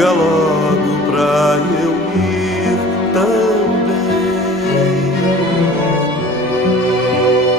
diga logo pra eu ir também.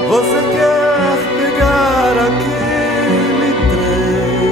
Você quer pegar aquele trem?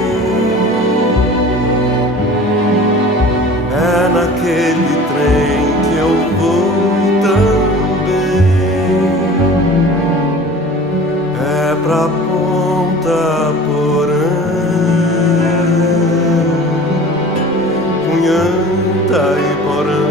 É naquele trem que eu vou também. É pra Ponta Porã, Itaíporã,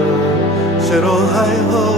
Xerohai-ho.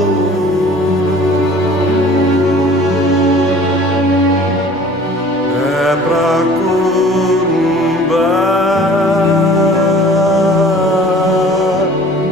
É pra Corumbá,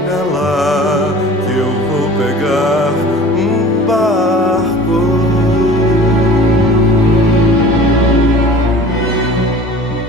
é lá que eu vou pegar um barco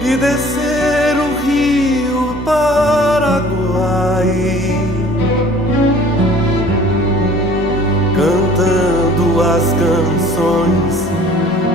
e descer o rio Paraguai, cantando as canções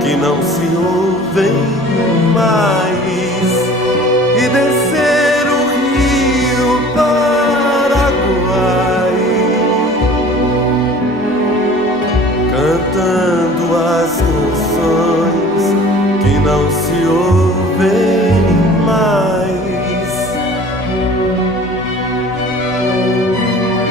que não se ouvem mais, e descer o rio Paraguai, cantando as canções que não se ouvem mais.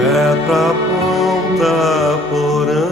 É pra Ponta Porã,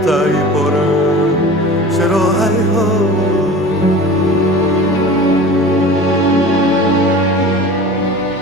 Itaíporã, Xerohai-ho.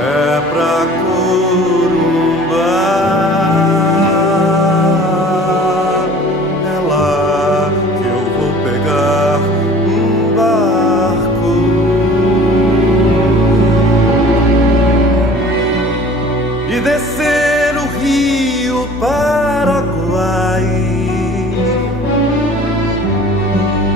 É pra Corumbá, é lá que eu vou pegar um barco e descer o rio Paraguai,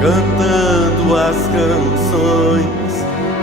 cantando as canções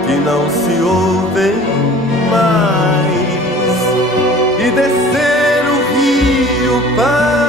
que não se ouvem mais, e descer o rio Paraguai,